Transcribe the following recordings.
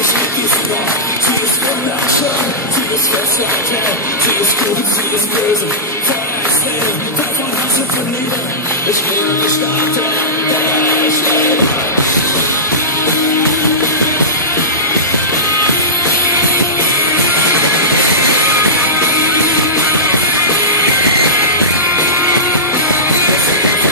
Ich lieb diesen Ort, sie ist wunderschön, sie ist versattel, sie ist gut, sie ist böse. Feuer ist Leben, davon Hass und von Liebe. Ich will die Stadt, der ich lebe.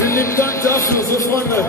Vielen lieben Dank dafür, so Freunde.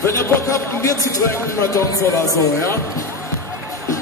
Wenn ihr Bock habt, ein Bier zu trinken bei Dons oder so, ja?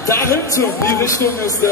Da hinten, die Richtung ist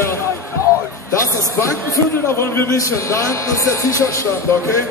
das ist das Bankenviertel, da wollen wir nicht hin. Da hinten ist der T-Shirt-Stand, okay?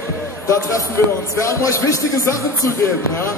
Da treffen wir uns. Wir haben euch wichtige Sachen zu geben, ja?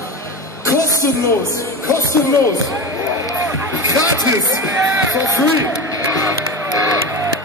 Kostenlos, kostenlos, gratis, for free.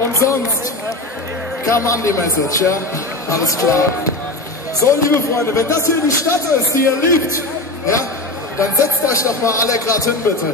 Und sonst kam an die Message, ja? Alles klar. So, liebe Freunde, wenn das hier die Stadt ist, die ihr liebt, ja, dann setzt euch doch mal alle gerade hin, bitte.